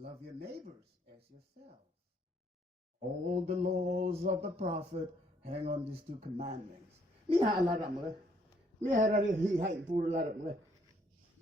Love your neighbors as yourself. All the laws of the prophet hang on these two commandments. Mi ha alaram le. Mi ha rari hi hai pur alaram le.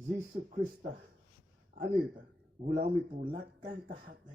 Jesus Christa. Anita. Gulau mi pulat kan kahat le.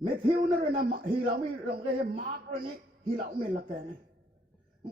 Matthew na rin na hilaw mi rong kaya Mark rin ni hilaw mi lakan.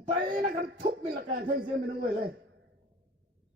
Pai na kan thuk mi lakan kay siya minungwe le.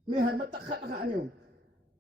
Mi hai matakhat ka anyo.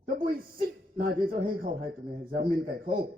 Tabuy sit na dito hay khâu hay tụi mình giáo minh cái khâu.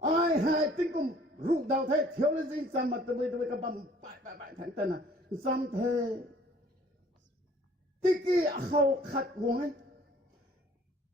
Ai hai tính cùng rụt đầu thế thiếu là gì sao mà tụi cái bầm bại thằng tên à xăm thế. Tí kia khâu khát huống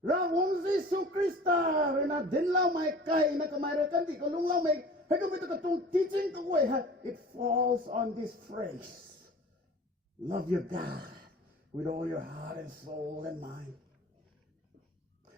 ra huống Jesus Christa rồi na đến lâu mày cày na cái mày rồi cái gì có lung lâu mày hay có biết cái tung teaching cái quay ha it falls on this phrase love your God with all your heart and soul and mind.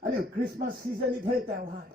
Anh em Christmas season it hết tao hai.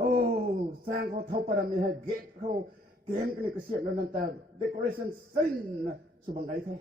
Oh, sang có thâu para mi hai gate khâu kiến cái này cái xiên nó nâng tao decoration xinh số bằng cái thế.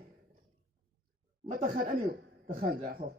Mà ta khát anh em ta khát ra không?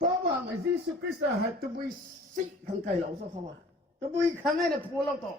Bảo rằng là Jesus Christ hay tụi bui xích thằng cây lão sao không à? Tụi bui khang ấy là phù lão tổ.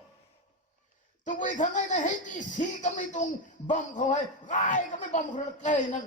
Tụi bui khang ấy là hết gì xí cái mấy tung bom không hay gai cái mấy bom không cây nè.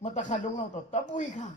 Mà ta khát đúng lão tổ tụi bui khang.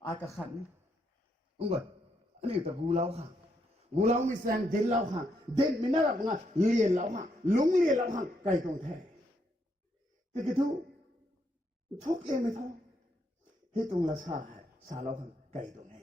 Ai cả khăn không vậy anh ấy ta gu lão mi sang đến lão hàng đến mình nói là bằng liền lão hàng lúng liền lão hàng cây công thể thì cái thu thuốc em mới thôi hết tung là xả lão hàng cây công này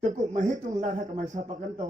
từ cục mà hết tung là hai cái máy sáp cái to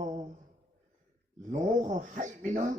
lỗ họ hay mình nói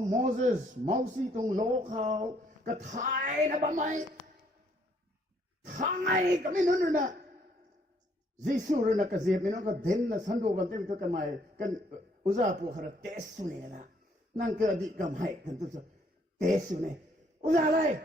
Moses si tung lỗ họ cái thái nó bấm mày thằng này cái mình nói nè Jesus rồi nè cái gì mình nói cái đến là sanh đồ văn tên cái mày cái uza po khara test này nè năng cái đi cầm hay cái tu test này uza lại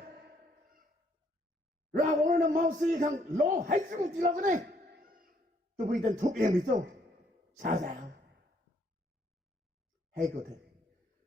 ra vô nó mau si thằng lỗ hay sự gì lo cái này tôi bây giờ thuốc em bị sao sao sao hay có thể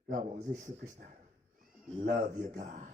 ra vô Jesus Christ love your God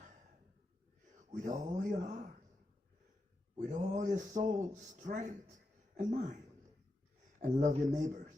with all your heart with all your soul, strength, and mind. And love your neighbors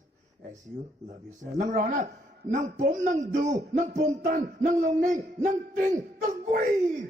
as you love yourself. Nang rõ na, nang pom, nang du, nang pom tan, nang long ning, nang ting, nang quay.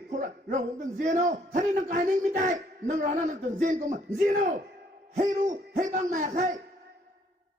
Rồi cũng từng riêng đâu, thế nên nang cái ning mi tai. Nang rõ na, nang từng riêng của mình, riêng đâu. Hay ru, hay băng mẹ hay.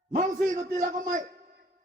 Mong si có tila có mày.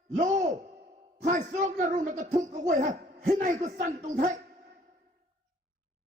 Lô, phải sốc na ru, nang cái thùng cái quay ha. Hay này có sẵn tung thấy.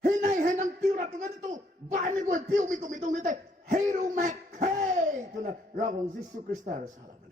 Hay này hay năng tiêu ra tụi cái tụi bài mình gọi tiêu mình cũng mình đây hay ru mẹ hay tụi nó ra vòng Jesus Christ ra sao là vậy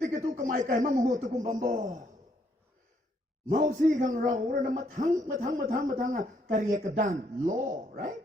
thì cái tụi cái cái mà mua tụi cũng bầm bò mau si khang rau rồi nó mà thắng à cái đàn law right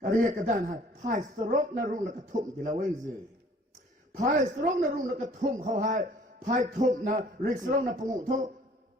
cái đàn ha phai stroke na ru nó cái thùng thì là vậy gì phai stroke na ru nó cái thùngเขาhay phai thùng na rig stroke na phụ thôi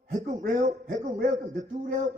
hay cùng rêu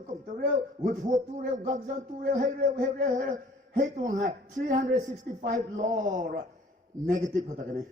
cùng tu rêu wood hoop tu rêu gag zan tu rêu hay tuang hai 365 law negative होता कने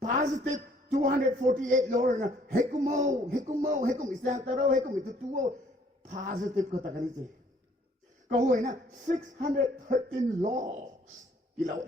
positive 248 law ना hay cùng isang taro hay cùng itu tuo positive होता कने से कहूँ है ना 613 laws किलाओ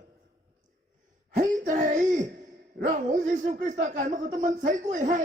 hay tay ra वो यीशु क्रिस्ता का मग तो मन सही कोई है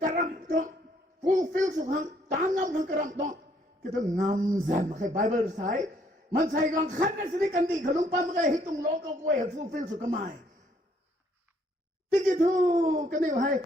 karam to fulfill su hang tangam hang karam to kita ngam zam kai bible sai man sai gang khat na sini kan di khalung pa magai hitung lo ko ko fulfill su kamai tiki thu kan ni hai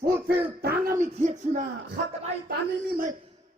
fulfill tangam mi thiet suna khat ai tani ni mai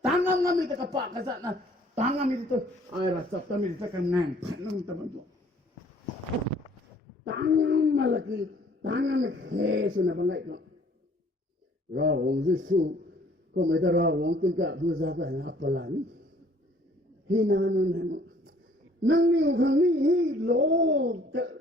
tangam ngam ta ka pa ka sa na tangam mi to ai ra sap ta mi ta kan nang phanang ta ban to tangam malaki tangam he suna bangai no ra wong Giêsu có mấy ta ra wong tin cả vừa ra phải là apalan hi na nang niu khang ni hi lo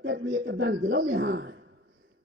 cái việc cái đàn cái lo mi ha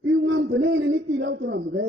piu ngam pene ni ti lo tu ram ge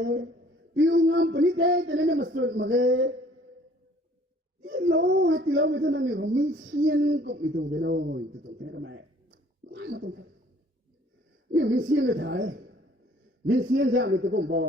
piu ngam pene ke te ne mas tu ma ge hi lo he ti lo mi tu na mi ko mi sien ko mi tu de lo tu tu ke ma ma tu mi sien le thai mi sien ra mi tu ko bo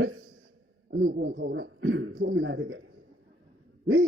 hết anh nuôi con thâu đó số mình này thì kệ ní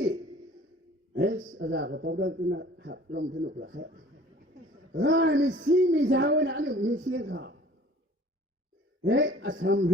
เอ๊ะอะไรก็ต้องได้ที่นะครับลมสนุกเหรอครับร้ายมีซีมีเจ้าไว้นะนี่มีเสียงข่าวเอ๊ะอาสามเฮ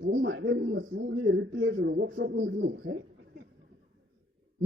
ผมหมายถึงมาสู้ที่รีเพย์หรือเวิร์กช็อปลมสนุกครับ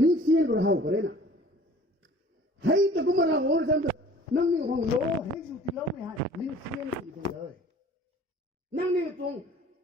มีเสียงก็เฮาก็ได้นะให้ตะกุมาราวน์ทำนั่งนี่ห้องโลให้สุดที่เราไม่ให้มีเสียงที่ตรงเลยนั่งนี่ตรง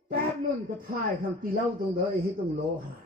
แป๊บนึงก็ถ่ายคำที่เราตรงเลยให้ตรงโลหาย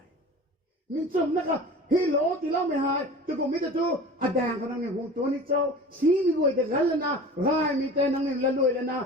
มีจมนะครับให้โลที่เราไม่หายตะกุมิตรตัวอดังก็นั่งนี่ห้องตัวนี้เจ้าชีมีรวยแต่กันแล้วนะรายมีแต่นั่งนี่ละรวยแล้วนะ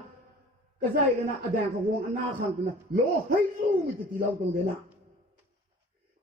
ก็ใช่แล้วนะอดังก็ห้องอันน่าขังกันนะโลให้สู้มีแต่ที่เราตรงเดียนะ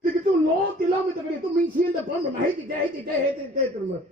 ที่ก็ตัวโลที่เราไม่ตะกันตัวมีเสียงแต่พร้อมมาให้ติดใจตรงเลย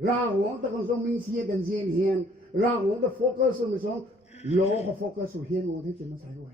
Rawong tak konsum mingsi dan zien hian. Rawong tak fokus on misong lo ka fokus on hian ngong hit mas haru ya.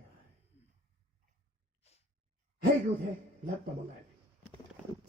Hey good hey, lap pa bangai.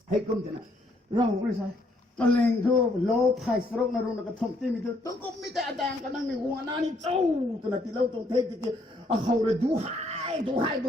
Hey kum jana. Rawong ni sai. Kaleng tu lo phai strok na rung na ka thom ti mi tu. Tu kum mi ta adang ka nang ni huang na ni chau. Tu na ti lo tong thei ti a khau re du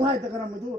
hai ta karam mi tu.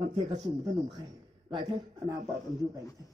Nam the ka sum ta num khai. Lai the ana pa pam ju kai the.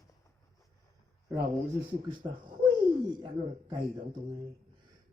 เราเยซูคริสต์หุยอันนั้นไกลเราตรงนี้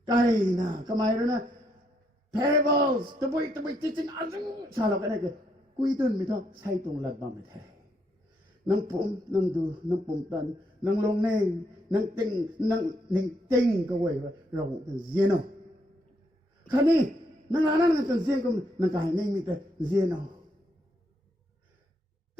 ไกลนะทำไมล่ะนะ parables ตะบุยจริงๆอะไรชาเรากันได้ก็คุยตุนไม่ต้องใช้ตรงหลักบ้างไม่ได้นั่งผมนั่งดูนั่งผมตันนั่งลงเน่งนั่งติงนั่งนิ่งติงก็ไว้เราเป็นเซียนคราวนี้นั่งร้านนั่งเป็นเซียนก็นั่งกายนิ่งมีแต่เซียน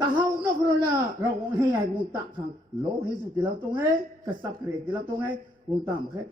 แต่เขานอกเราเราให้ใหญ่วงตาขังโลให้สุดที่เราตรงไหนกระสับกระเรกที่เราตรงไหนวงตาไม่แค่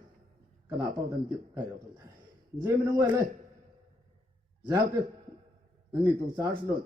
ขนาดเป้าตันจิบใครเราตรงไหนเจไม่ต้องไว้เลยเจ้าตัวนั่งนี่ตรงสารสลุน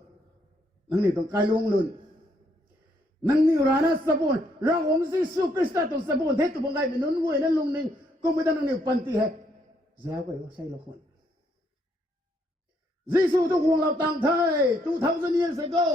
นั่งนี่ตรงไกลลงลุนนั่งนี่ร้านสบุนเราองค์เยซูคริสต์ตรงสบุนเทตุบงไงมีนุ่นวยนั่นลุงนิ่งก็ไม่ต้องนั่งนี่ปันตีให้เจ้าก็ใช่เราคนเยซูตัวของเราตั้งไทย2,000 years ago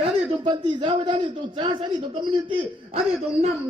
Kali tu panti zawa tadi tu casa ni tu community ani tu nam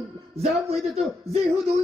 zawa itu tu zihudun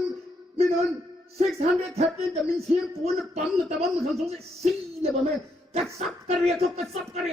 minun 613 the min sien pun pam na tabam kan so si ne ba me kasap karya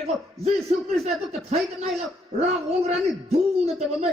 ko Jesus Christ tu ka thai ka nai la ra ong rani dung na tabam me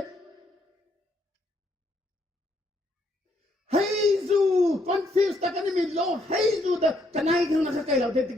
Heizu confused ta kan mi lo heizu da kanai kan na kai la te ti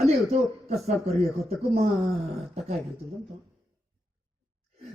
ani tu kasap karya ko ta kuma ta kai kan tu dum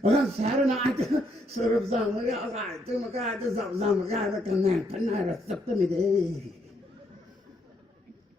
Orang sekarang ada suruh zaman orang itu maka ada zaman maka kenal pernah resep tu ni deh.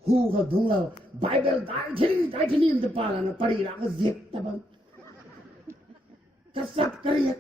Hu kau dunglau Bible dah ini di depan na pari lah kau zip tabang. Kasap keriak.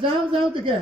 Jauh tu ke.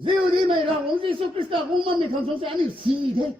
Zio ni mereka orang Yesus Kristus umam mereka sosial ni sih deh.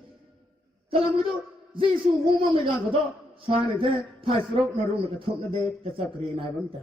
Kalau begitu Yesus umam mereka kata Soalnya teh pas rok naruh nak thok na deh kasap keri nai bang ta.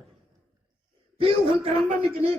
Piu khang karang bang ni kini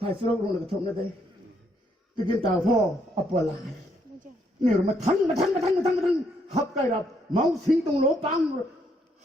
pas rok nak thok na deh. Bikin tahu po apa lah. Ni rumah thang hap kai rap mau si tung lo pang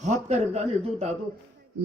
hap kai rap ni tu tahu tu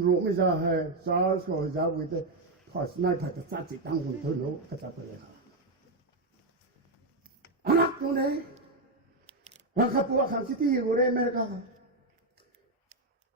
rumah ni sah hai sah so sah wite pas nai pas tak cik tang pun tu lo kasap keri. Anak tu ni. Rangkap buat khang siti gore mereka.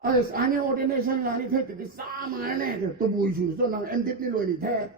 As any ordination lani the ti sama ne to buisu so nang endip ni loi ni the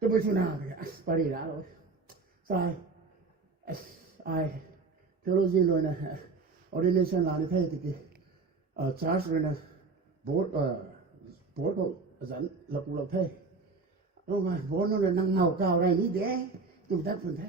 to buisu na as pari la lo sai as I theology loi na ordination lani the ti church re na board ko zan la pu la the lo ma board no nang ngau cao rai ni de tu ta phun the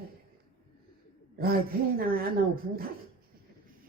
rai the na nau phu thai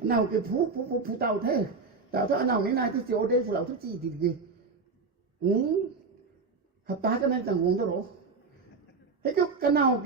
nau ke phu tao the Tạo cho anh nào này tôi chịu đây phụ lão tôi chỉ gì hợp tác cái này chẳng uống cho đủ thế cái nào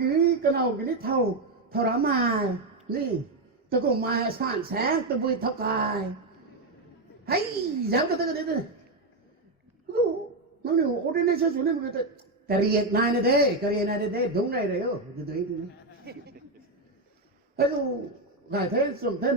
cái thầu đó mà đi tôi cũng mà sản sáng tôi vui thóc cài hay giáo cái này nó nếu ordination xuống đây cái riêng này đây đúng này đấy từ đấy thế đâu ngài thế sum thế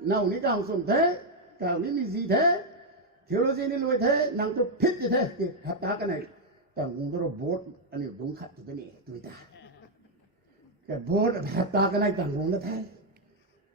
nào ní cao sum thế cao ní gì thế theology ní lùi thế năng tôi phết như thế hợp tác cái này tầng cũng có board anh hiểu đúng khát cái này tôi ta cái board hợp tác cái này tầng cũng nó thế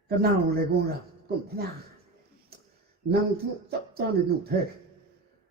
cái nào lại cũng là cũng thế nào năng thuốc chấp cho nên đủ thế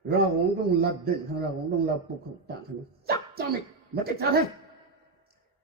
เราคงต้องรับเด่นของเราคงต้องรับปุกต่างกันจับจอมิกมันก็จะให้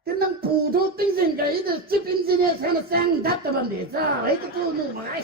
ก็นั่งปูทุกติ้งสิ่งกันอีเดจิปินจิเนี่ยฉันแซงดับตะบันเดจ้าไอ้ตัวนู้นมาไอ้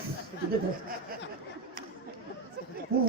ปู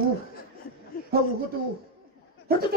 เขาก็ตั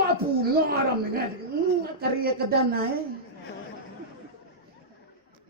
วปูเนื้ออารมณ์เนี่ยกระเรียกระดานไหน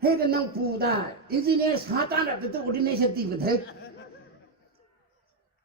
ให้แต่นั่งปูได้อินจิเนียร์หาตาแบบตัวอุดิเนชั่นตีมันเถอะ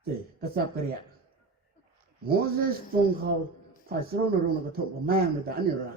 เจ๊กระซับกระเรียโมเสสตรงเขาฝ่ายสโลนรงก็ถูกกับแม่ไม่แต่อันนี้ละ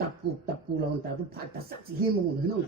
ตับกูเราแต่ทุกฝ่ายแต่สักสิ่งมึงเลยนู่น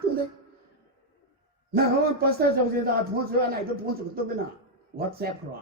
คุณเด้นะเขาพาสเตอร์จะเอาแต่พูดส่วนไหนก็พูดส่วนตัวเป็นอะWhatsApp ครัว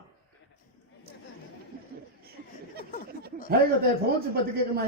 ให้ก็แต่พูดส่วนปฏิกิริยาไม่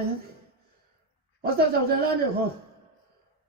พาสเตอร์จะเอาแต่ละเนี่ยเขา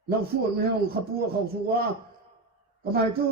เราสู้ไม่ให้เขาพูดเขาสู้ว่าก็หมายถึง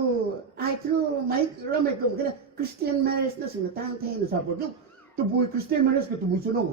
ไอ้ที่ไม่เราไม่ก็คือคริสเตียนแมริสนั่นสิ่งต่างๆที่เราสับปะรดตัวบุยคริสเตียนแมริสก็ตัวบุยชนง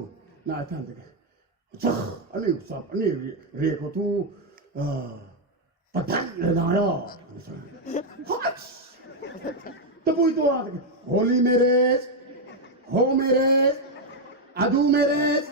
น่าท่านเด็กจ้าอันนี้สับอันนี้เรียกเขาตัวปะทันเลยนะย่อฮัชตัวบุยตัว Holy Marriage Home Marriage Adu Marriage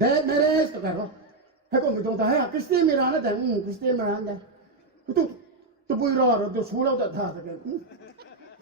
Dead Marriage とかやろให้คนไม่ต้องแต่ให้คริสเตียนไม่ร้านนะแต่คริสเตียนไม่ร้านแต่ตัวบุยรอเราตัวสู้เราแต่ท่าแต่กัน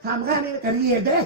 ทำแค่นี้กันเรียนเด้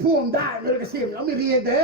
พูดได้เลยก็เสียมเราไม่เรียนเด้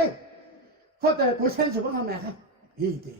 เขาแต่กูเช่นสุภาพทำไมครับฮีเด้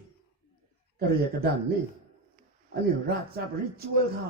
ก็เรียนกระดันนี่อันนี้ราชาริชวลเขา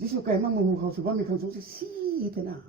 ยิสุไก่มั่งมือเขาสุภาพมีคำสงสัยสีเท่านั้น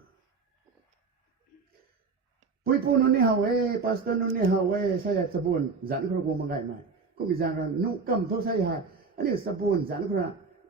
ปุยปูนุ่นนี่ฮาวเว่พาสเตอร์นุ่นนี่ฮาวเว่ใช่ไหมสบุนจันทร์ครูกูมังไงไหมกูมีจังกันนุ่งกำทุกใช่ไหมอันนี้สบุนจันทร์ครู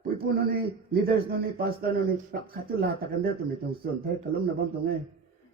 ปุยปูนุ่นนี่ลีดเดอร์นุ่นนี่พาสเตอร์นุ่นนี่ขัดตุลาตะกันเดียวตัวมีตรงส่วนไทยกลุ่มนับตรงไง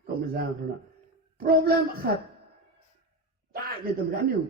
ก็มีจังกันนะ problem ขัดได้ในตัวกันอยู่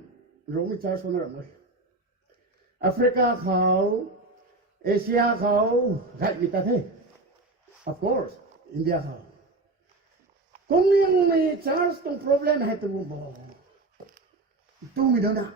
โรมิชาร์สคนละมั้งแอฟริกาเขาเอเชียเขาได้มีแต่เท่ of course อินเดียเขาคงยังไม่ชาร์สต้อง problem ให้ตัวบ่ตัวมีโดนนะ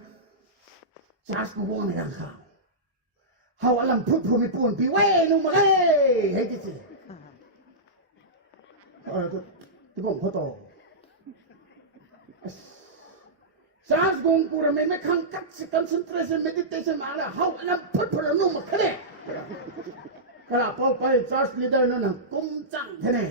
ชาร์สก็ว่าไม่รังเขาเขาอารมณ์พูดไม่พูดพี่เว้ยนุ่มมาเฮ้ยที่สิตัวผมเขาโตชาร์สกงกูระไม่ขังกัดสิ concentration meditation มาแล้วเขาอารมณ์พูดนุ่มมาแค่ไหนกระเป๋าไปชาร์สลีดเดอร์นั่นน่ะก้มจังแค่ไหน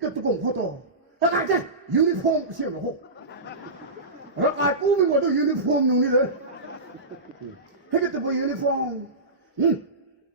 ก็ตัวผมเขาโตถ้าใครจะยูนิฟอร์มเสียงหกราคากูไม่หมดตัวยูนิฟอร์มนู่นนี่เลยให้ก็ตัวยูนิฟอร์ม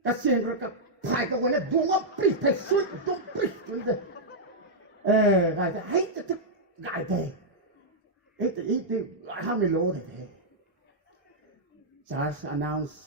กระเสียงกระถ่ายกับวันนี้ดวงว่าปิดไปสุดดวงปิดเลยไงแต่ให้จะทึกไงแต่ไอ้ห้ามไม่รู้เลยCharles announced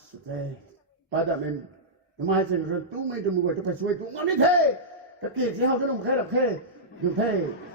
เปิดมันไม่ใช่เรื่องตู้ไม่ดูมือจะไปช่วยตู้มันนี่เท่กระเกียดที่เขาจะลงแค่แบบแค่อยู่แค่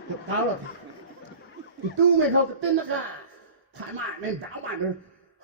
จุดเท้าหรอกตู้ไม่เขาก็เต้นนะค่ะถ่ายมาไม่ด่ามาเลย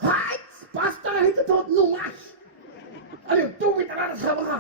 หายพาสต้าให้จะโทษนุ่มอ่ะอันนี้ตู้ไม่ตลาดทำค่ะ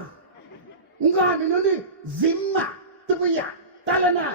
งานมันนี่ซิมอ่ะตัวไปอ่ะตาละนะ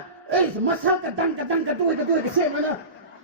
มาเช่ากระดังกระตุ้ยกระเซ็งนะ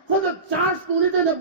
เขาจะจ้าสตูนี่เนี่ย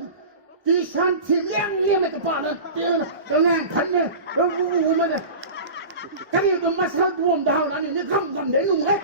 ดิฉันทีเลี้ยงไม่กระป๋านะเจ้านะกระแงขันเนี่ยแล้ววูมันเนี่ยกันนี่ก็มาเช่าดวงดาวนั่นนี่คำเดี๋ยวนุ่มเลย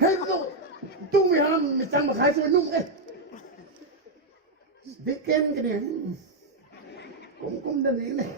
เฮ้ยตู้ไม่ทำไม่จังมาขายช่วยนุ่มเลยดิเกนกันเนี่ยกุ้มเดินนี่เลย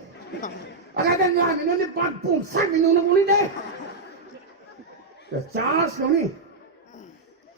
อะไรกันงานนี่นี่ปั่นปุ่มใส่ไปนู่นนู่นนี่เด้แต่จ้าสนี่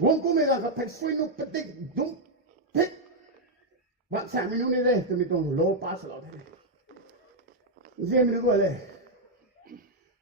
วงกูไม่ได้ก็เพชรสวยนุ่มเป็นเด็กนุ่มเพชรบัดใส่ไปนู่นนี่เด้จะมีตรงโลปัสเราได้เสียไม่รู้เลย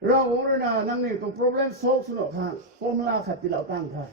เราโอ้ยนะนั่งนี่ตรง problem solve สนุกค่ะ formula ขัดที่เราตั้งค่ะ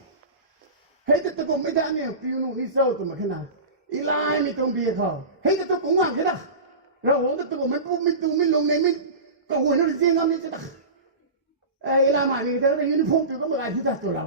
เฮ้ยแต่ตัวกูไม่ได้เนี่ยฟิวนู่นนี่เศร้าตัวมาขนาดอีไลน์มีตรงเบียร์เขาเฮ้ยแต่ตัวกูว่างแค่ไหนเราโอ้แต่ตัวกูมันพูดไม่ดูไม่ลงในไม่ก็หัวนั่นเสียงน้ำนี่จะอีไลน์มานี่แต่เรายูนิฟอร์มตัวก็ไม่ได้ที่จะตัวเรา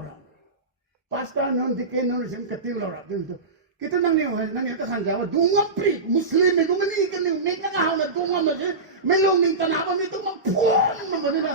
พาสต้านั่นดิเกนนั่นสิ่งกัดที่เราตัวkita nang kita kan jawab dunga pri muslim itu meni kan ni mereka ngah na dunga macam melong ni tanah apa ni tu mampun macam mana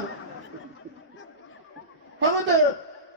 apa tu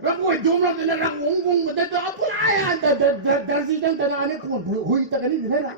ragu dunga ni ragu unggung macam tu apa ayah dari sidang tanah ni pun hui tak ni mana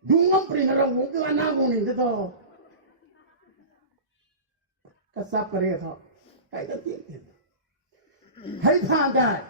Dungam prin orang mungkin anak mungkin itu kasap kerja tu kayak tu tiap hai phan dah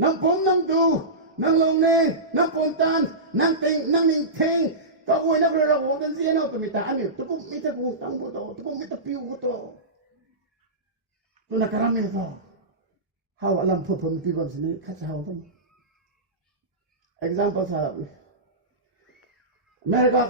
nang pom nang du nang long ne nang pom tan nang ting nang ning ting kau boleh nak berada orang sini nak tu minta ane tu pun minta pun tang pun tu pun minta piu pun tu nak keram ni tu how alam pun piu pun sini kacau how pun example sahaja Mereka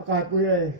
akan punya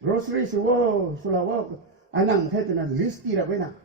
grocery store, sulawak, anang saya tu nak list tidak benar.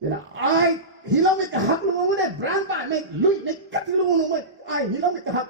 Jadi, I hilang mereka hak lu mungkin brand pak, mereka lui, mereka kat lu mungkin, I hilang mereka hak.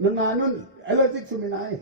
Nenganun allergic suminai,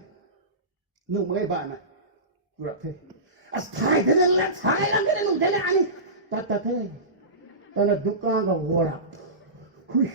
nu mereka bana, kurang teh. As thai dah let thai lang dah nu dah ani, tak teh, tanah duka kau warak, hui.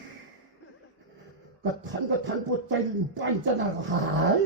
Katan pun cai limpai jana hai.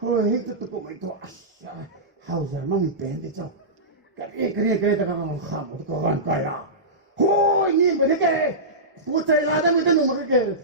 Hoi itu tu kau itu asya. Hauser mami pendek cau. Kerja tak kamu kamu tu kan kaya. Hoi ni pendek. Pucai lada kita nomor ke.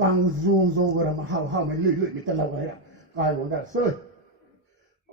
Pang zoom orang hau lui kita lau kaya. Kaya bodoh so.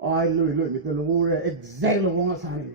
Ai lui kita lu exact lu orang sana ni.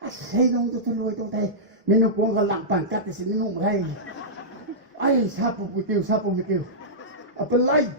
Asai dong tu lui tu teh. Minum kau kalau pangkat di sini nomor hai. Ay, sapo mikir. Apa lagi?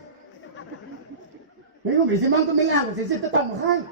Ini mesti mang tu milang, sesi tetap mahal.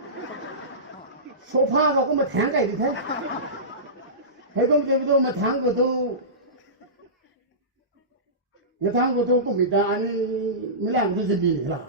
Sofa kau mah thang kaya di thai. Hei kau jadi tu mah thang kau tu, thang kau tu kau minta ani milang tu jadi lah.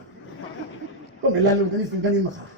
Kau milang tu ni sudah ni macam,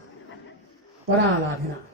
parah lah ni nak.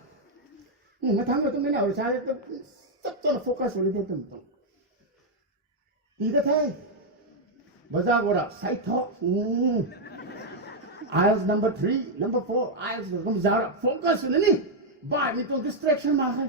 Thang kau tu milang orang cari tu, tak fokus oleh tu tu. Tidak thay, bazaar orang side talk, aisles number 3, number 4, aisles kamu zara fokus ni, bah ni tu distraction mah.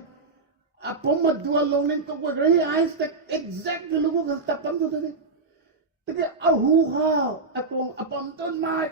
Apa mat dua longeng tu kau kerana aisles tak exact dulu kau tak tahu tu ni. Tapi ahuha, atau apa tu mai,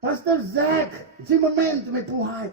Pastor Zack, Zimmerman tu mai puhai.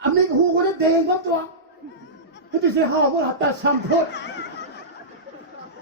Ambil hu kau ni dengap tu. Itu sih hawa hatta samput.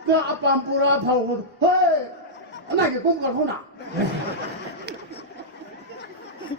Ke apa ampura pau, hei, anak ke kong kau nak?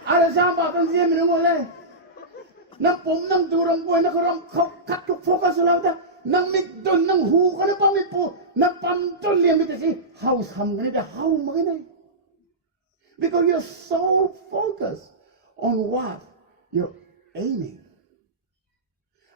Ada siapa kan dia minum oleh? Nak pom nang turang boy nak orang kau kat tu fokus lah dah. Nang mik don nang hu kan apa mik pu, nak pam don liam itu sih haus ham kan dia haus macam ni. Because you're so focused on what you're aiming.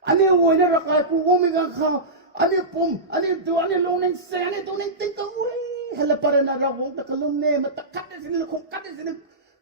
Ani boy nak rakai pu, umi kan kau. Ani pom, ani tu, ani loneng se, ani tu neng tinggal weh. Hela para na rawong tak kalung ne, mata kat di sini, kong kat di sini.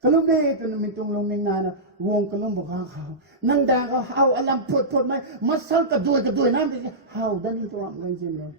Kalung ne tu mintung loneng nana, wong kalung bukan kau. Nang dah kau hau alam put mai, masal kedua nanti hau dan itu orang ganjil.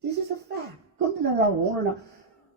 This is a fact. Kau tidak rawong na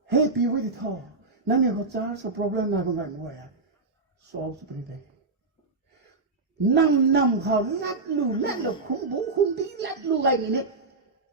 happy with it all. Nani kau cari so problem na kau ngai moya, solve seperti itu. Namเขาลัดลู่คุ้มบูคุ้มดีลัดลู่อะไรนี่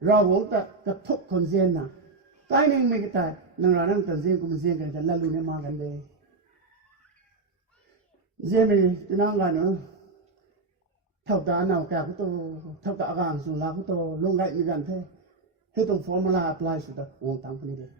เราแต่กระทบคนเสียนะตายนี่ไม่ก็ตายนั่งนั่งกันเสียกุมเสียกันจะลัดลู่เนี่ยมากันเลยเสียไม่จะนั่งกันเนาะเท่าตาหนาวแก่เขาโตเท่าตาอากาศสูงลาเขาโตลงไงมีกันเท่ให้ตรงฟอร์มูลา apply สุดวงตามคนนี้เลย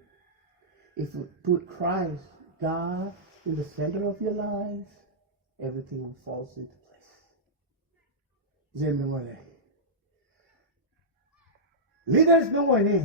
if you put Christ God in the center of your life everything will fall into Jem dong boleh. Leaders dong boleh.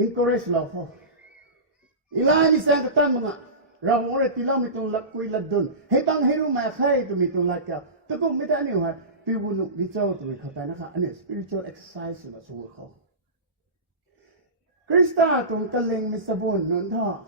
Encourage lah kau. Ilah ni saya kata mana. Ram orang tilam itu lakui ladun. Hebang heru macam itu itu lakau. Tapi kita ni orang piwunuk dicau tu kata nak ane spiritual exercise lah semua kau. Krista tu kaleng misabun nun thah.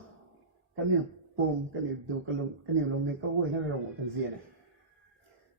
Kani pom kani du kalung kani long ni kau boleh nak ram kan zia ni.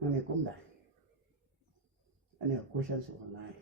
Nani kum dah. Ani question soalan ni.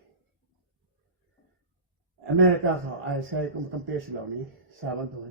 Amerika kau, saya kum compare selau ni, sahabat tu,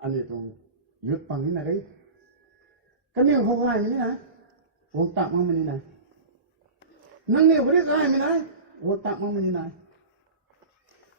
ani tu youth pang ni nak. Kan ni orang kaya ni lah, orang tak mang ni lah. Nang ni orang kaya ni lah, orang tak mang ni lah.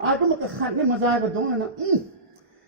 Aku mak khat ni mazai betul na.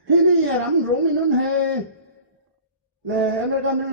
Ini ya ram rong minun hai. Le Amerika ni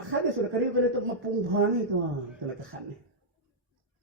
khat ni sudah kerja beri tu mapung dhani tu, tu nak khat ni.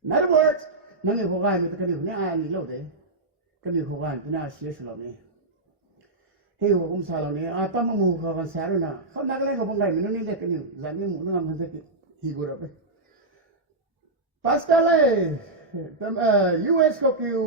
In other words, nang ni orang kaya ni tu kerja ni ayah ni lo deh. ก็มีคนกันที่น่าเสียสละนี้เฮ้ยหัวกุ้งสาเหล่านี้ตั้มมือเขากันแสบเลยนะเขานักเล่นเขาบังไงมันนี่เด็กกันอยู่หลังนี้หมุนงามทันทีฮีกูรับไปปัสตาเล่แต่US ก็คิว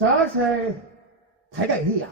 จ้าใช่ไทยกันเฮีย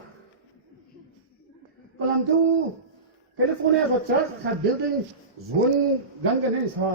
ก็ลำทูแคลิฟอร์เนียก็จ้าขัดบิลดิ้งส่วนกันกันนี่ซ่า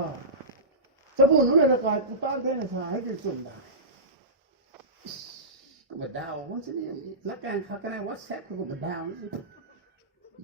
จะพูดนู่นเลยละกันกูตั้งใจนะซ่าให้กินสุดได้ก็มาดาววันนี้แล้วกันเขากันใน WhatsApp ก็มาดาว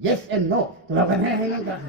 yes and no เรากันให้นั่นกัน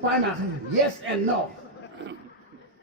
ไปมา yes and no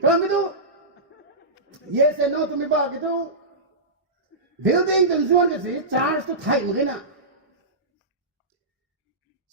kalau gitu yes and no तुम्हें बात gitu building dan zone sih charge tu thai mungkin na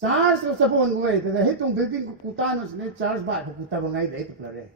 charge tu sabun gue tapi hitung building kuta nu sini charge baik kuta bangai deh tu pelare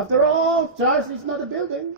after all charge is not a building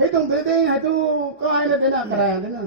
hitung building itu kau ada dena kerana dena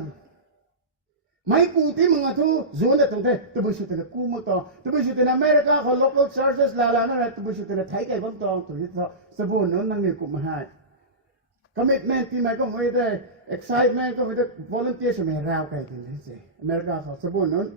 mai kuti mengatu zone tu teh tu bersih tu kumu tu bersih tu Amerika kalau local charges lala na tu bersih tu Thai kai bang tong tu itu sabun nu nang ni kumahai commitment ที่มันก็ไม่ได้ excitement ก็ไม่ได้ volunteer ใช่ไหมเราใครกันเลยสิอเมริกาเขาสมบูรณ์นั้น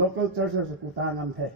local churches กูตางามเท่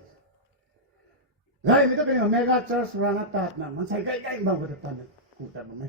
ไงไม่ต้องเป็นอเมริกา church ร้านตัดนะมันใช่ใกล้ๆบ้างก็จะตัดกูตัดบ้างไหม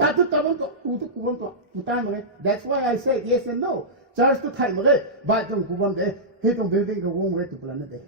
ตัดทุกตัดบ้างก็กูบ้างก็กูตางมั้ง that's why I say yes and no church ทุกไทยมั้งเลยบ้านตรงกูบ้างเด้ให้ตรง building ก็วงไว้ทุกคนนั่นเด้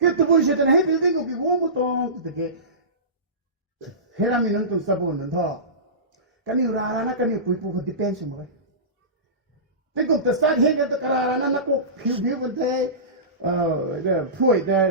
คือตัวบุญเชื่อแต่ให้ building ก็กี่วงก็ตรงแต่แกเฮรามินันตุสบูนนั่นท่อกันนี่รารานะกันนี่ปุยปุยคนที่เป็นสมัยแต่กูแต่สัตว์เห็นกันตะการานะนักกูผิวบนเทเดี๋ยวพูดเดี๋ย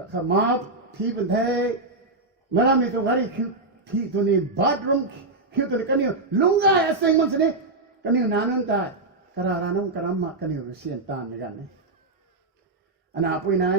วขมาผิวบนเทเมื่อมีตรงนั้นผิวตัวนี้บาร์รูมผิวตัวนี้กันนี่ลุงไงเสียงมันสิเนี่ยกันนี่นานันตายการานะกันน้ำมากันนี่รู้เสียงตานเหมือนกันเนี่ยอันนั้นปุยนาย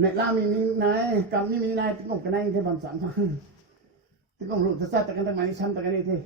ในลามีนี่นายกำนี่มีนายที่ผมกันนายที่บางสังมาที่ผมรู้จะสัตว์ตะกันทำไมช้ำตะกันนี่ที่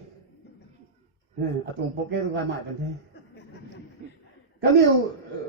อาตรงโปเกตรงกันมากันที่กันนี่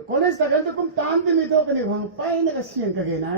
คอลเลจตะกันที่ผมตามที่มีตัวกันนี่ผมไปนี่ก็เสียงกันนาย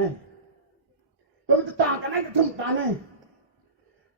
ก็มันจะตามกันนายก็ทุ่มตานี่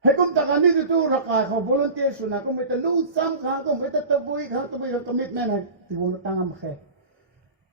ให้ผมตะกันนี่ตัวรักษาเขาบริเวณสุนัขก็ไม่ต้องนู่นซ้ำข้างก็ไม่ต้องตะบุยข้างตะบุยเขาตะมิดแม่นายที่ผมตั้งมาแค่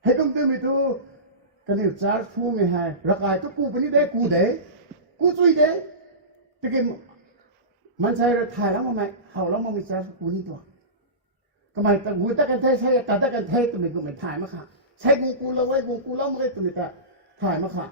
ให้ผมตัวมีตัวกันนี่จ้าฟูไม่ให้รักษาทุกกูเป็นนี่ได้กูเด้กูช่วยเด้แต่กินมันใช่เราถ่ายแล้วมันไม่เขาแล้วมันไม่จ้ากูนี่ตัวทำไมแต่กูตะกันเทใช่ตาตะกันเทตัวมันก็ไม่ถ่ายมาค่ะใช่กูเราไว้กูแล้วมันก็ตัวมันจะถ่ายมาค่ะ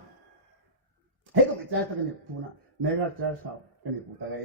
ให้ก็ไม่จ้าตะกันนี่กูนะไม่ก็จ้าเขากันนี่กูตะกัน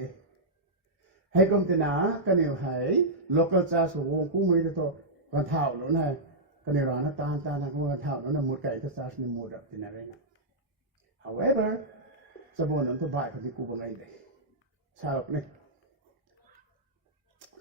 ให้ก็ไม่น่ากันนี่ให้ local จ้าสูงกูไม่ได้ตัวกันเท่าหรือไงกันนี่ร้านตานะก็กันเท่านั้นนะหมดไก่ที่จ้านี่หมดแบบที่นั่นเอง however สมบูรณ์นั้นตัวบ่ายคนที่กูบังไงเลยชาวนี่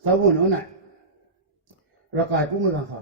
สมบูรณ์นั้นน่ะราคากูไม่กันเขา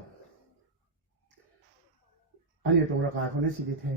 อันนี้ตรงราคาคนนี้สิที่เท่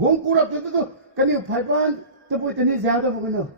วงกูรับตัวกันนี่ไพ่บ้านจะพูดแต่นี่ยาวตัวมันกันเนาะ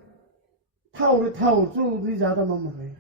เท่าหรือเท่าสู้นี่ยาวตัวมันเลย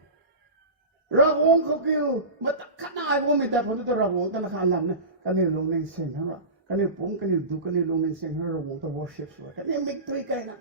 เราวงเขาคิวมาตักขนาดวงไม่ได้ผลตัวเราวงแต่ละขนาดนั้นกันนี่ลงในเส้นทั้งหมดกันนี่ผมกันนี่ดูกันนี่ลงในเส้นทั้งเราวงตัว worship สวยกันนี่มิกตุยกันนะ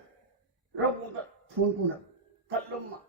เราวงตัวทุนกูนะกัดลมมา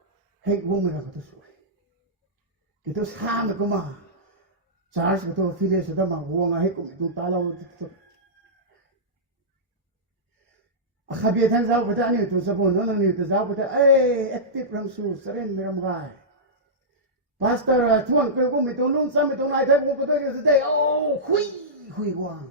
ให้วงไม่ได้ก็ตัวสวยที่ตัวสร้างก็มาcharge ก็ตัวฟิเลสตัวมาวงให้กูไม่ต้องตาเราตัวข้าเบียท่านเจ้าพระเจ้านี่ตัวสมบูรณ์นั่นนี่ตัวเจ้าพระเจ้าactive รังสูเสร็จไม่รำคาญ pastor ช่วงกูไม่ต้องนุ่งซ้ำไม่ต้องนายเทกูก็ต้องอยู่ที่โอ้คุยว่าง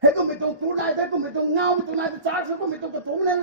ให้กูไม่ต้องตัวไหนแต่กูไม่ต้องเงาไม่ต้องไหนแต่จ้าฉันกูไม่ต้องกระตุ้นเลย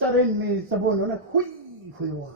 สเรนมีสมบูรณ์นั่นคุยว่า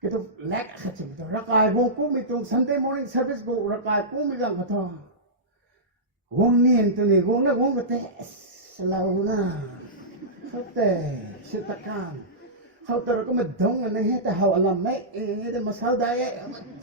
ก็ต้องเล็กขัดจังตัวรักไอ้วงกูไม่ต้อง Sunday morning service กูรักไอ้กูไม่กันขัดท้อวงนี้ตัวนี้วงนั้นวงก็เตะสลาวนะเขาเตะชิตกันเขาแต่เราก็ไม่ดงอันนี้แต่เขาอะไรไม่แต่มาสาวได้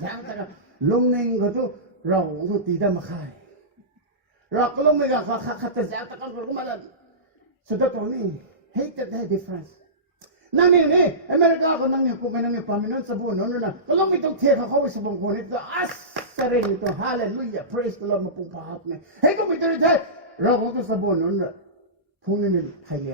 ยังแต่ก็ลงนิ่งก็ตัวเราตัวตีได้มาขายเราก็ลงไม่กันขัดแต่ยังแต่ก็รู้มาแล้วสุดท้ายตรงนี้ hate that difference นั่นนี่อเมริกาก็นั่งอยู่กูไม่นั่งอยู่ปามินันสบู่นั่นนะก็ลงไปตรงเทียเขาไปสบู่คนนี้ตัวอัสเรนตัวฮาเลลูยา praise the Lord มาปุ่งพาหักเนี่ยเฮ้ยก็ไม่ได้ใช่เราบอกตัวสบู่นั่นแหละพวกนี้มีไทย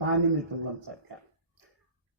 ปานี่มีตรงลำไส้กัน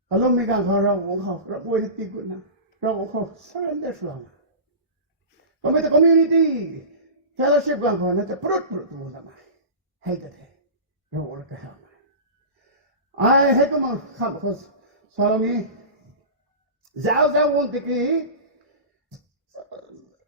kalau mereka kalau orang boleh tidur na, orang surrender selama. Kalau kita community fellowship kan kau nanti perut tu sama, hai dah, orang kehal. Ai hai tu mah kam kau selalu ni, jauh orang tiki,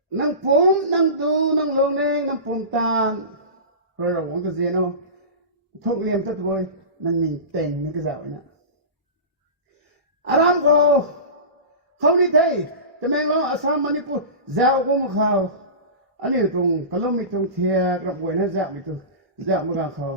nang pum nang du nang long neng nang pum tan, orang tu zeno, thuk liam tu boy, nang ning teng ni kesal na. Alam ko, kau ni tay, temeng lo asam Manipur, jauh ko makau, ani tung kalau mitong tiak rabuai na jauh mitu, jauh makau kau,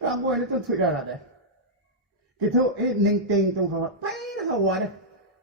rabuai ni tu tuh dah ada, kita ning ting tung kau, pai na kau ada,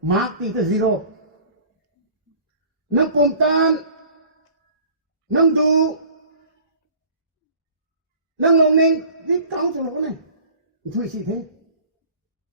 mark itu zero, nang puntan, nang du, nang longning, ni kau tu lo ni, tuh isi tay.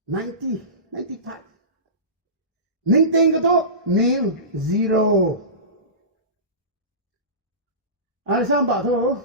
90, 95. Ning ting ko to, nil, zero. Alasang ba to?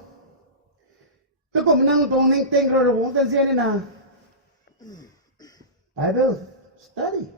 Ito ko menang tong ning ting ko ro kung siya ni na. Bible study.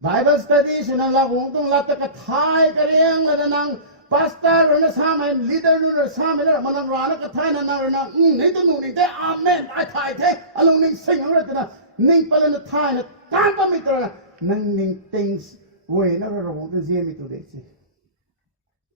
Bible study sinang la kung tong lata ka thai ka riyang la nang pastor ro na sama leader ro sama na manang rana ka thai na na nei to nu ning te amen ai thai te along ning sing ro na ning pala na thai na tamba mi to na nang ning things we na ro ro to zie mi to de si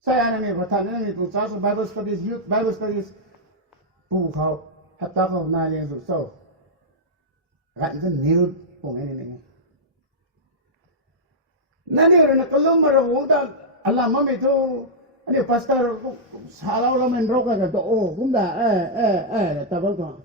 saya na mi bata na mi to sa Bible studies youth Bible studies pu khao hatta khao na le zo so ran zo new po ngai ni na ni ro na kalum ro wo ta alam ma mi to ani pastor salah lo men ro ka to oh kum da ta ba ko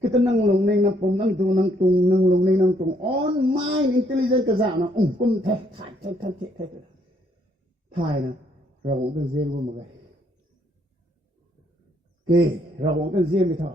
kita nang long neng nang pom nang du nang tung nang long neng nang tung on mind intelligent ka za na kum thai na ra wo kan zen wo ma ga ke ra wo kan zen mi tha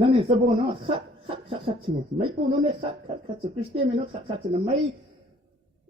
nang ni sa bo no khat chi mai pu no ne khat chi kristen mi no khat chi na mai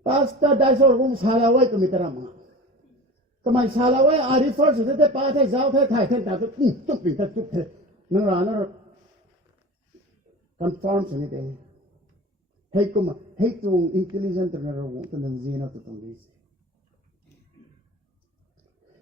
pastor dai so kum salah wai ko mi tara ma kamai salah wai a refer to the pa thai zao thai ta to tuk pi ta tuk the nang ra nó confirm se ni de hei kuma hei tu intelligent na ro tu nang zina tu tong dis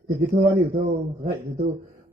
te ki thwa ni to rai tu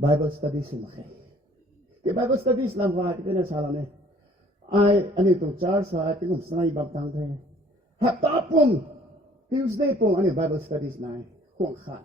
Bible studies ma khai ke Bible studies lam wa ki na sala ne ai ani tu char sa ti kum sai bab tang the ha ta pum Tuesday pum ani Bible studies nai khong kha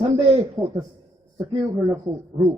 Sunday khong ta skill khna khu ru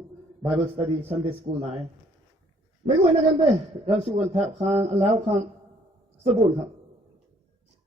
Bible study Sunday school nai mấy người nó gần đây làm sự quan thảo khang allow khang sabun khang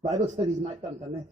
Bible studies nai tam tam này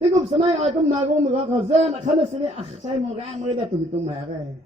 thế cũng sáng nay ai cũng nói cũng có khảo gian là khăn là sai một cái mới đã tụi mẹ cái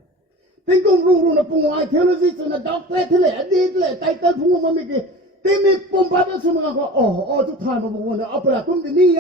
thế cũng ru nó bung ai theo nó gì cho nó doctor thế này đi thế này tay tay bung mà mình cái thế mình bung bắt nó xong mà có chút time mà bung nó ấp là cũng đi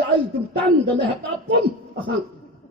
ai tụi tan cái này hấp bung khang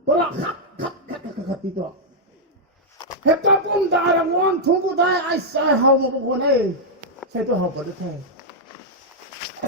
tôi là khắc tí đó hết ta bung đã là ngon thùng của ta ai sai hậu mà bung này sai tôi học vào được thế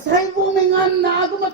sai bung mình ăn na cũng mà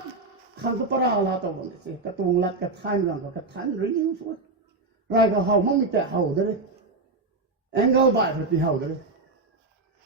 khang tu para la to bon se ka tung lat ka than rang ka than ri yu so rai ka hau mong mi ta hau de angle by for ti hau de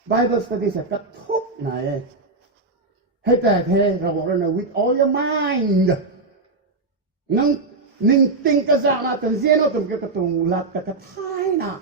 Bible study se ka thok nai hai ta the ka bo na with all your mind nang ning ting ka za na tan zia no tum ka tung lat ka thai na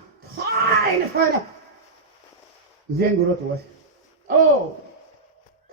zien guru tu oh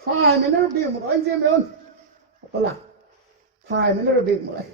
thai me na bi mo anh zien me có là thai mới nó bị một này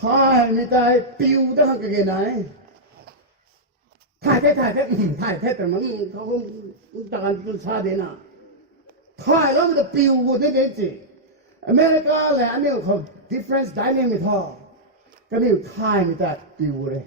thai người ta piu đó cái này thai thếแต่มันเขาต่างกันชาเดน่ะthaiแล้วมันจะปิวหมดเลยสิอเมริกาแหละอันนี้เขา difference dynamic ท่อก็นี่thaiมันจะปิวเลย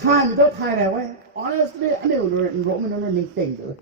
thaiมันต้องthaiแล้วไว้ honestly อันนี้เราไม่มีเต็งเลย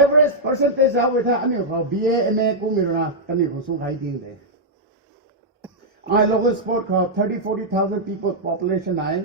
average percentage of it I mean for BA MA kumira kani khusung hai ding de I local sport called 30-40,000 people population I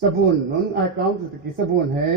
sabun nung I count to ki sabun hai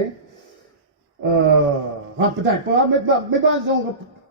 ha patai pa me ba zong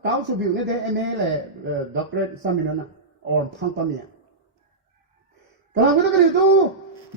count to view ne de MA le doctorate samina or phampamia kala ko to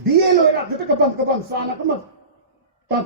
BA lo ra to kapam sana kama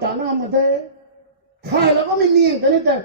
ตอนนั้นมันได้ถ่ายแล้วก็ไม่เนียนกันนี่แต่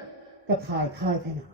ก็ถ่ายแค่นั้น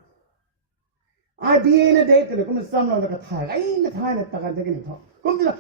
IBA เนี่ยเด็กแต่ก็มันซ้ำเราแล้วก็ถ่ายไอ้ไม่ถ่ายเนี่ยตะกันตะกันนี่พอก็มีละ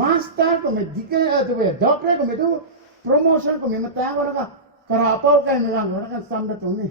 มาสเตอร์ก็ไม่ดีกันตัวด็อกเตอร์ก็ไม่ดูโปรโมชั่นก็ไม่มาแต่งว่าก็กระเป๋ากันไม่กันว่าก็ซ้ำได้ตรงนี้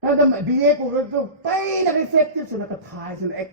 แล้วแต่BA ก็ดูไปนะรีเฟกต์สุดแล้วก็ถ่ายสุดเอ็ก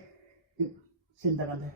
สินตะกันเลย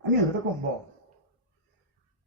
อันนี้เราต้องบอก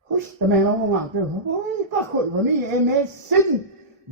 เฮ้ยแต่แม่เรามองตัวเฮ้ยก็คนวันนี้เอเมซิน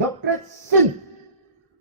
ด็อกเตอร์ซิน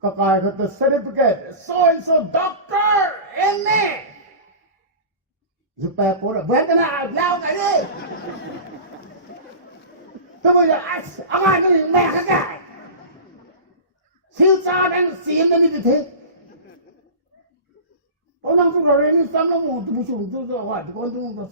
ก็กลายเป็น certificate so and so doctor เอ็มเอจะแปลปวดเบื่อกันนะแล้วกันดิตัวมันจะอะไรก็ยังแม่ข้ากันสิวจ้าเป็นเสียงกันนี่ดิเถอะพอนั่งสุราเรนนี่ซ้ำแล้วมึงตัวชุ่มตัวว่าที่คนตัวมึงตัว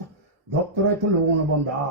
ด็อกเตอร์ที่ลุงนะบอมดา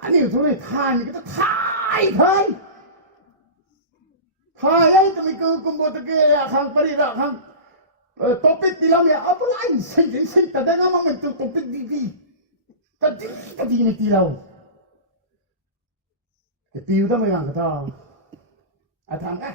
อันนี้ตัวนี้ท่านี่ก็ท่ายถ่ายจะมีกุมโบตะเกียข้างปริระข้างท็อปิกที่เราเนี่ยเอาไปไล่สิ่งแต่ได้นะมันเป็นท็อปิกดีแต่ดีไม่ที่เราแต่ปีอยู่ต้องไม่กันก็ต้องอาทำกัน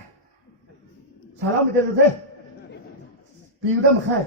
ชาเราไม่ได้เลยปีอยู่ต้องไม่ใช่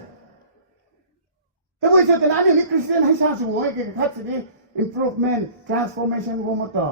แต่ว่าจะนั้นเนี่ยคริสเตียนให้ชาติสวยเกี่ยวกับสิ่ง improvement transformation วงมาต่อ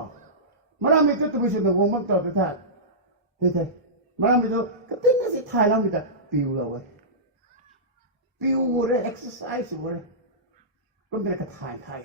มาเราไม่ต้องตัวเชื่อวงมาต่อแต่ท่านเฮ้ยมาเราไม่ต้องก็เป็นนั่นสิถ่ายเราไม่ได้ปิวเราเว้ยปิวเว้ย exercise เว้ยก็ไม่ได้ก็ถ่าย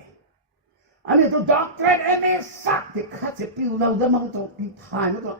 อันนี้ตัว doctorate เอ็มเอสักที่ข้าจะปิวเราแต่มันต้องปิวถ่ายมันก็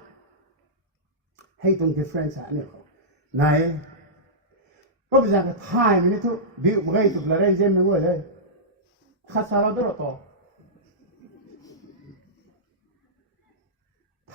ให้ตรง difference อันนี้ไหนก็ไม่ใช่ก็ถ่ายมันนี่ทุกบิวมันก็ถูกละเรนเจมไม่เว้ยเลยข้าสารตัวต่อ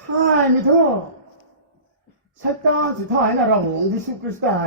ถ่ายมันทุกชัดตาสิถ่ายนะเราหงที่สุคริสต์ได้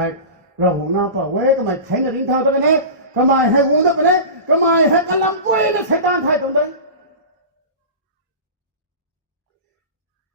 เราหงน้าป่าเว้ยก็ไม่แข่งกันริ้งเท้าตัวกันเนี่ยก็ไม่ให้หงตัวกันเนี่ยก็ไม่ให้กันลำกุ้ยนะชัดตาถ่ายตรงนั้น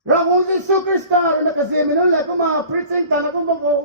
เราหงที่สุคริสต์ได้เราก็เสียไม่รู้เลยก็มา preaching แต่เราก็บอกว่า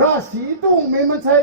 ราศีตุ้งมีมันใช่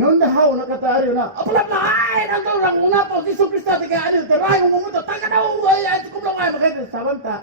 นั่นเฮานะก็ตายอยู่นะเอาไปละลายนั่นต้องเราหงน้าป่าที่สุคริสต์ได้กันเนี่ยแต่ไรหงมันต้องตั้งกันเอาไว้ไอ้ที่กุมลงไอ้มาแค่แต่สามวันตา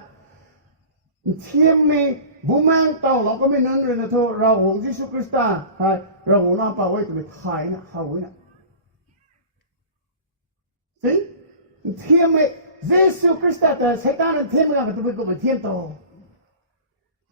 เทียมมีบุมังเต่าเราก็ไม่นั่นเลยนะทุกเราหงที่สุคริสต์ใช่เราหงน้าป่าไว้ตัวไปถ่ายนะเขาไว้นะสิเทียมมีเยซูคริสต์แต่ใช้ตาเนี่ยเทียมกันตัวไปก็มาเทียมต่อ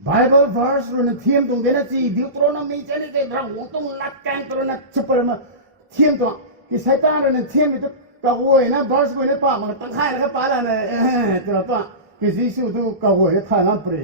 Bible verse เราเนี่ยเทียมตรงนี้นะจีดิวตรอนมีเจนี่เจเราหงต้องนัดกันตัวนั้นชุบไปมาเทียมตัวที่ใช้ตาเนี่ยเทียมไปตัวก็โวยนะ verse ไว้ในป่ามันตั้งให้แล้วก็ป่าแล้วเนี่ยตัวตัวที่ยิสุตัวก็โวยถ่ายน้ำปรี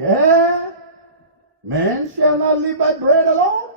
Man shall not live by bread alone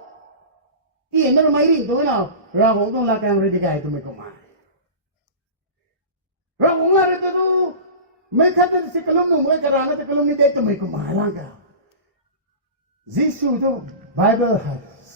ที่นั่นไม่ริ่งตัวเราเราคงต้องละกันรีบไปตัวไม่ก็มาเราคงละเรื่องตัวไม่ขัดสิกลุ่มนุ่มไว้กระดานนั่นกลุ่มนี้เด็กตัวไม่ก็มาล่างกันยิสุตัว Bible ให้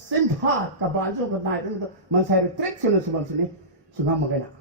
simple กับบ้านจุกได้ตัวมันใช้ทริคสุดๆนี่สุดมากเลยนะ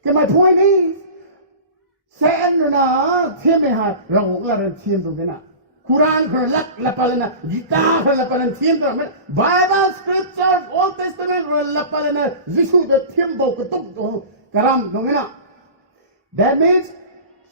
แค่ my point is เส้นนะเทียมไม่หาเราคงละเรื่องเทียมตรงนี้นะQuran kerlak lapalana, Gita kerlapalan tiam kerana, Bible scriptures, Old Testament kerlapalana, Jisu the tiambo ketuk karam dongena. That means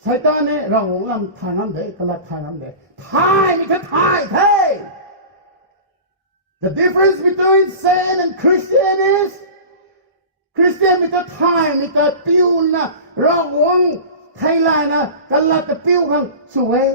Satan ne rangulam thanam de, kalak thanam de. Thai ni ka Thai, hey. The difference between Satan and Christian is, Christian ni ka Thai ni ka piu na, rangwang Thailand na, kalak ka piu kang suway.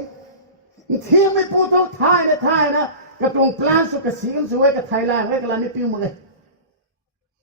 เทียมไม่พูดต้องถ่ายนะกระตรงปลาสุกสีกันสวยกับไทยแลนด์ไว้กับเราไม่ปิ้วมาเลย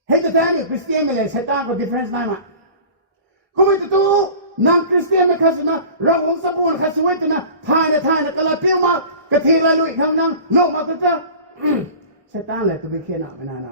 เห็นแต่แต่นี่คริสเตียนไม่เลยเซต้าก็ดิฟเฟรนซ์ได้มาก็ไม่ตัวนำคริสเตียนไม่ขัดสนะเราหงสมบูรณ์ขัดสวยตัวนะถ่ายนะก็เราปิ้วมากระเทียมลุยคำนั้นลงมาตัวเจ้าเซต้าเลยตัวไม่เขียนไม่นาน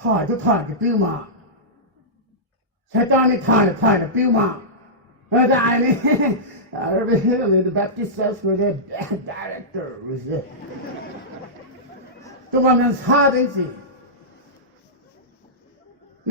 ถ่ายกับปิ้วมาเซต้านี่ถ่ายกับปิ้วมาได้นี่the Baptist Church with the director was it ตัวมันซาดิสิ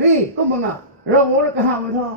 นี่ก็มึงอ่ะเราโง่ก็หามันท้อ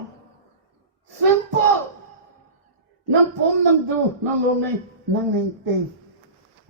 simple นั่งผมนั่งดูนั่งลงในนั่งนิ่งเต็ง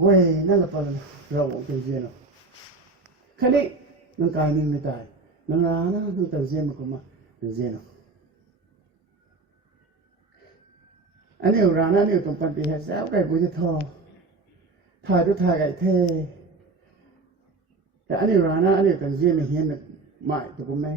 เว้ยนั่นแหละปะเราโง่จริงๆนะแค่นี้นั่งกายนิ่งไม่ตายนั่งร้านนั่งดูแต่เสียมันก็มาจริงๆนะ อันนี้ร้านนั้นนี่ตรงปันตีให้แซวไก่บุญทอถ่ายทุกถ่ายไก่เทแต่อันนี้ร้านนั้นอันนี้เป็นเจียนไม่เห็นไม่ถูกไหม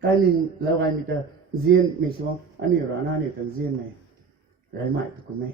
ไก่ลิงแล้วไก่มีแต่เจียนไม่สวงอันนี้ร้านนั้นนี่เป็นเจียนไหมไก่ไม่ถูกไหม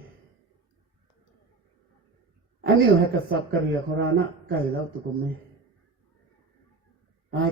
อันนี้ให้กระสับกระเรียขร้านนั้นไก่แล้วถูกไหม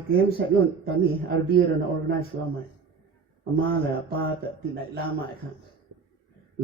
เกมเสร็จนู่นตอนนี้อาร์บีเรนออร์แกไนซ์แล้วไหมมาแล้วป้าแต่ที่ไหนล่ามาอีกครั้ง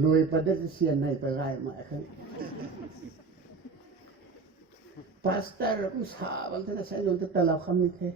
รวยประเดี๋ยวเสียในไปไล่มาอีกครั้งพาสเตอร์กูสาบันที่นั่นใช้นู่นแต่เราคำนี้แค่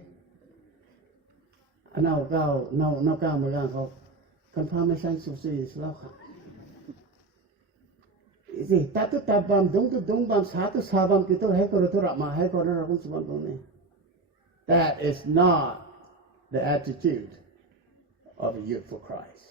น่าเก้าน่าเก้าเมื่อกี้เขาคันพาไม่ใช่สุสีสแล้วค่ะสิแต่ตุตาบัมดงตุดงบัมสาตุสาบัมกิโตให้คนรู้ระมาให้คนรู้คุณสมบัติตรงนี้ That is not the attitude of a youth for Christ.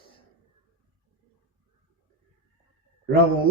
เราหวัง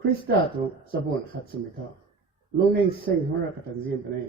คริสต์ตัวสมบูรณ์ขัดสมิทาลงในเส้นของเราขัดเจียนตัวนี้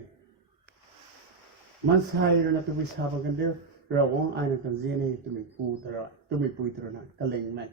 มันใช่เราตัววิชาบางกันเดียวเราหวังไอ้นั่นกันเจียนนี่ตัวมีปูตระตัวมีปุยตระนั้นก็เล็งมัน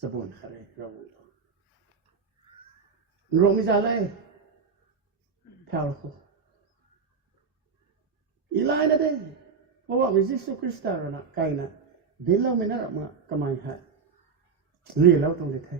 สมบูรณ์ขัดเลยเราหวังเราไม่จะเลยเท่าไหร่อีไลน์นั่นเองเพราะว่าวิจิสุคริสต์เรานะใครนะเดี๋ยวเราไม่น่ามากำไมฮะเรียนแล้วตรงนี้ใคร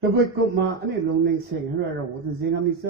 ตัวกุยกุมาอันนี้ลงในเสียงเราว่าตัวเสียงมิโซ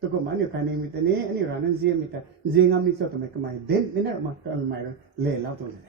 ตัวกุมาอันนี้ใครเนี่ยมิตรเนี่ยอันนี้ร้านนั้นเสียงมิตรเสียงมิโซตัวไม่กำไมเด่นไม่น่ามากำไมเราเรียนแล้วตรงนี้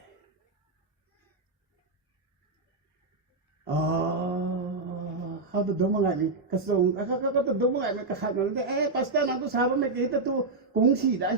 เขาตัวดมอะไรนี่กระทรวงเขาตัวดมอะไรนี่กระขัดนั่นแต่ปัสตานั่นตัวสาบไม่กี่ตัวกงสีได้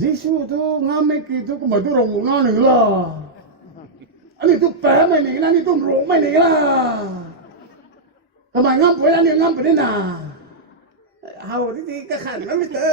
ยิสูตัวงามไม่กี่ตัวก็มาตัวรงงานหนึ่งละอันนี้ตัวแปะไม่หนีนะนี่ตัวรงไม่หนีละทำไมงามไปอันนี้งามไปได้น่ะเอาที่กระขัดนั่นไม่เจอ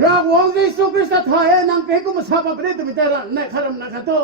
เราหวังยิสูคริสต์ไทยนั่งเกย์ก็มาสาบไปได้ตัวไม่ได้ละในขรมนักขัดตัว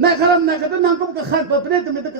ในขรมนักขัดตัวนั่งก็กระขัดไปได้ตัวไม่ได้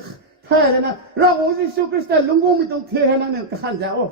ไทยเลยนะเราหวังยิสูคริสต์ลุงกูไม่ต้องเทให้นั่นเนี่ยกระขัดจะโอ้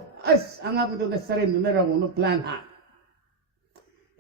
anggap itu dasarnya mereka mau plan hak.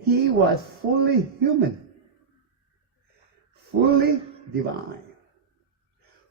He was fully human, fully divine,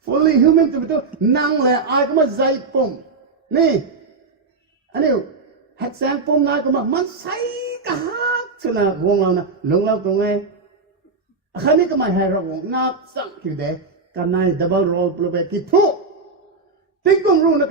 fully human tu betul. Nang le, aku mah zai pom. Ni, ani, hak sang pom nak aku mah man sai kahak cina wong lau na, long lau tu ngai. Akhirnya kemai hai rawong nak sang kide, karena double roll pelbagai kitu. Tinggung rung nak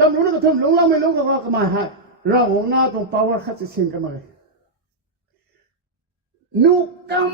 ตำรวจก็ทุ่มลงเราไม่ลงก็ว่าก็มาให้เราหงหน้าตรงเป้าว่าขัดสินกันมาเลยนุกัม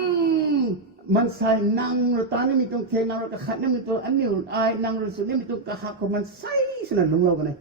มันใส่นางรตานี่มีตรงเทนางรกขัดนี่มีตัวอันนี้ไอ้นางรสุนี่มีตรงกระหักของมันใส่สนั่นลงเรากันเลย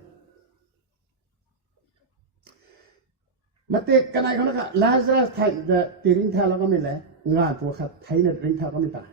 มาเตะกันไหนเขานะคะลาซารัสไทยจะตีริงท่าเราก็ไม่เลยงานพวกขัดไทยเนี่ยริงท่าก็ไม่ตาย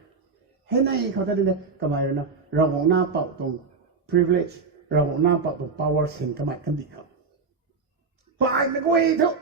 ให้ในเขาจะได้ก็ไม่เลยนะเราหงหน้าเป่าตรง privilegeเราหน้าปัดตัว power เสียงกระไรกันดีครับไปไม่กุยทุก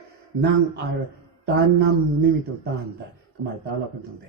นั่งอะไรตานนำนี่มีตัวตานแต่กระไรตาเราเป็นตรงไหน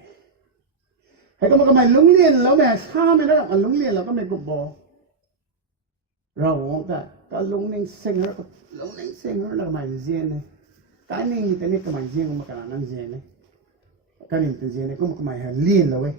ให้ก็มากระไรลุงเลียนแล้วแม่ช้าไม่แล้วมันลุงเลียนเราก็ไม่กบเราแต่ก็ลุงนิ่งเซ็งแล้วก็ลุงนิ่งเซ็งแล้วกระไรเจียนเลยการนิ่งแต่นี่กระไรเจียนก็มากระไรนั่งเจียนเลยการนิ่งตัวเจียนเลยก็มากระไรเลียนแล้วเว้ย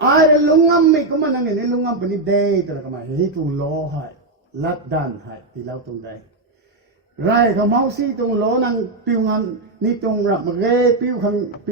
ไอ้ลุงงามไม่ก็มันนั่งเนี่ยลุงงามเป็นนิดเดียวแต่ละก็มาเฮ้ยตัวล้อให้ลัดดันให้ที่เราตรงใดไรเขาเมาซี่ตรงล้อนั่งปิวงามนี่ตรงรับมาเกยปิ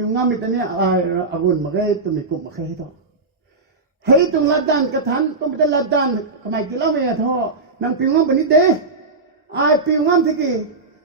วงามมีแต่เนี่ยไอ้อากุนมาเกยตัวมีกุบมาเกยต่อเฮ้ยตรงลัดดันกระทันก็ไม่ได้ลัดดันทำไมที่เราไม่ท่อนั่งปิวงามเป็นนิดเดียวไอ้ปิวงามที่กี่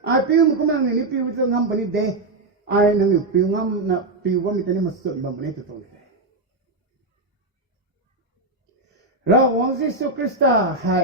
ไอ้ปิวมันก็มันนั่งนี่ปิวตรงงามเป็นนิดเดียวไอ้นั่งอยู่ปิวงามนะปิวว่ามีแต่เนี่ยมาสุดแบบนี้ตัวตรงนี้เราหวังยิสุคริสต์ให้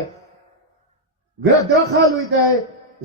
กระดักขาลุยใจ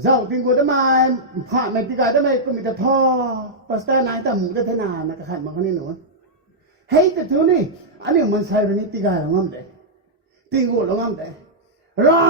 เจ้าติงกูได้ไหมผ่านไม่ติกาได้ไหมก็มีแต่ท่อปัสตาไหนแต่หมูได้เท่านานักขันมาคนนี้หนูเฮ้ยแต่ทุกนี่อันนี้มันใช่เป็นนิติกาหรืองั้นเด้ติงกูหรืองั้นเด้รา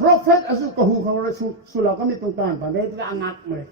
พระเฟตอสุกหูของเราสุราก็มีตรงกลางฝั่งนี้จะงักเลย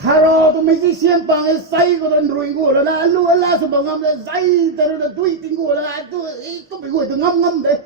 ถ้าเราต้องไม่ใช่เสียงปังใส่ก็ต้องรุยกูแล้วนะลูกอะไรสุบงามเลยใส่แต่เราดุยติงกูแล้วตัวก็ไปกูตัวงามเลย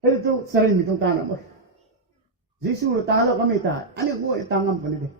เฮ้ยตัวสริมีตรงกลางนะมั้ยยิสูรตาเราก็ไม่ตายอันนี้กูตามงามคนนี้เด้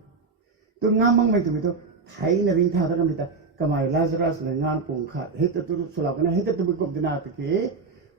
ตัวงามมั่งไม่ตัวไม่ตัวไทยนรินทาตะกันไม่ตากำไมลาซารัสเลยงานปุ่งขาดเฮตตุสุลากันนะเฮตตุบุกบดินาตะเก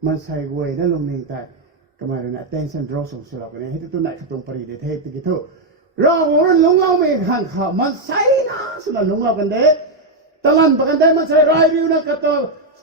มันใส่กวยนั่นลงนิ่งแต่กำไมเรื่อง attention draw ส่งสุลากันนะเฮตตุไหนขตรงปรีเดเทตะเกทุเราลงเราไม่ห่างข่าวมันใส่นะสุนันลงเรากันเด้ตะลันปกันเด้มันใส่ไรวิวนะก็ตัว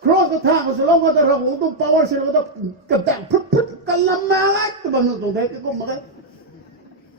ครอสตัวทางสุลาก็ตัวเราอุ้ม power สิเราตัวกระแทกพุทกันละมาไงตัวมันตรงเด็กก็มาไง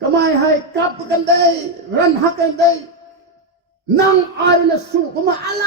กำไมให้กับกันได้รันหักกันได้นั่งอายนะสู้ก็มาอะไ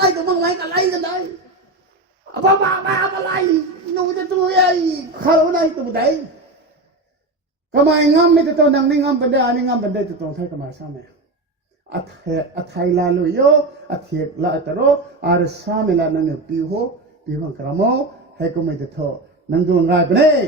รก็มาไว้อะไรกันได้อะไรนู่นจะตัวใหญ่เขาไหนตัวใดกำไมงามไม่ตัวนั่งนี่งามบันไดอันนี้งามบันไดตัวตรงไทยกำไมซ้ำเนี่ยอัฐไทยลาลุยโยอัฐเอกลาตโรอาร์ซ้ำลานั่งพิวหังกระโมให้ก็ไม่ตัวนั่งดูง่ายไปเลย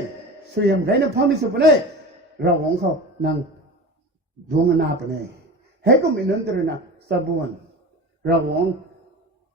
สุยามไงเนี่ยพามิสุไปเลยเราของเขานั่งดวงนาไปเลยให้ก็ไม่นั่นตัวนะsabun rawong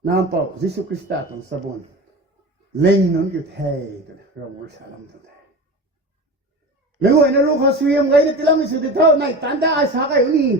nampa Yesus Kristus tong sabun leng nun ki thai rawong salam tu thai lego ina ro khasuyam gai de tilam su de thau nai tanda a sa kai uni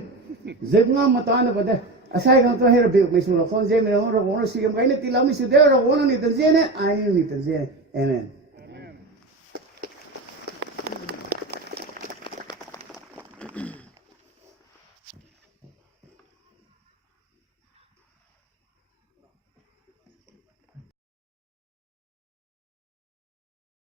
zebnga matana bade asai gang to her be me su lo khon je me ro rawong suyam gai ne tilam su de rawong ni tan je ne ai ni tan je amen